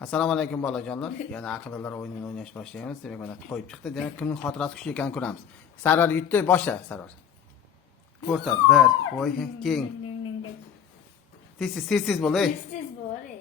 Assalomu alaykum bolajonlar. Yana aqllilar o'yinini o'ynash boshlaymiz. Demak, mana qo'yib chiqdi. Demak, kimning xotirasi kuchli ekanini ko'ramiz. Sarvar yutdi, boshla Sarvar. Ko'rta 1, voy, keng. Tez bo'l, ey. Tez bo'l, ey.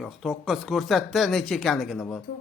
Yo'q, 9 ko'rsatdi, necha ekanligini bu. 9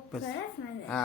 mana. Ha,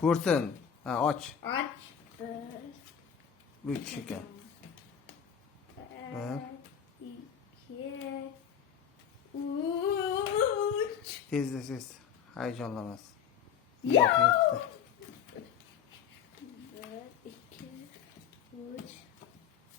ko'rsin. Ha, och. Och. 3 ekan. 1 2 3 Tez. Hayajonlanmas. Yo'q, 1 2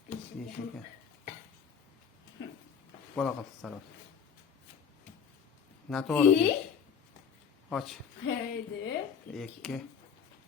3 5 ekan. Bola qoldi Sarvar. Noto'g'ri. Och. 2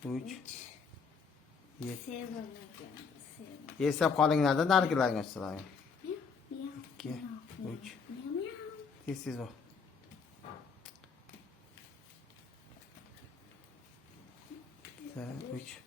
3 7. Yesab qolinglarda nargilarga ochsalar. 2 3 tez bo'l. 3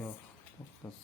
yo'q 9.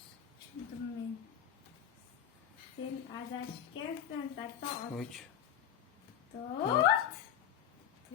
Sen adashgansan, takta 3 4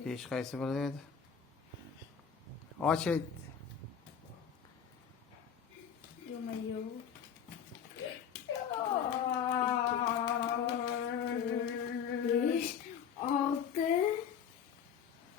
5 qaysi bo'ladi? Och ayt. Yo'mayo.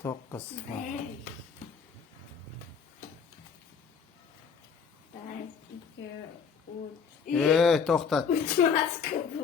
9. To'xtat. 3 maska bu.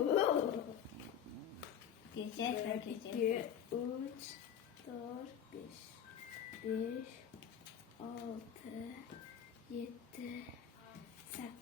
Kecha 2 3 4 5 6 7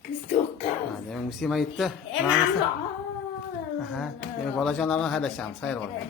8 9. Ha, demak, musima yetdi. Aha, demak, bolajonlarni haydashamiz. Xayr bo'lsin.